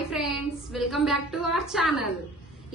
Hi friends, welcome back to our channel.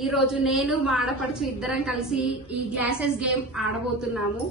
ఈ రోజు నేను మా ఆడపడుచు ఇద్దరం కలిసి ఈ గ్లాసెస్ గేమ్ ఆడబోతున్నాము.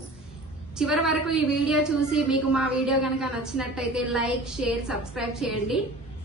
చివరి వరకు ఈ వీడియో చూసి మీకు మా వీడియో కనుక నచ్చినట్టయితే లైక్, షేర్, సబ్స్క్రైబ్ చేయండి.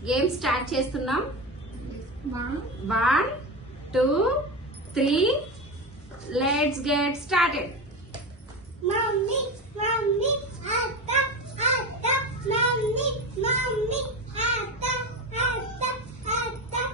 గేమ్ స్టార్ట్ చేస్తున్నాం. 1 2 3 let's get started. Mommy, mommy, atta, atta, mommy, mommy, atta, atta, atta,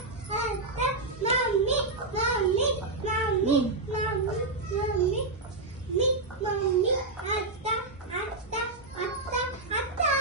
atta, mommy, mommy, mommy, mommy, mommy, me, mommy, atta, atta, atta, atta,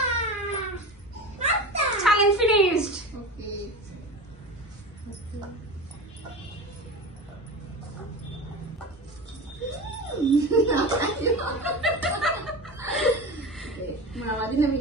atta. Challenge finished. Okay.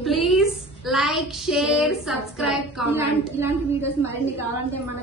Please like, share, subscribe, comment. ఇలాంటి videos మరిన్ని కావాలంటే మన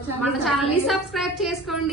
channel ని subscribe చేసుకోండి.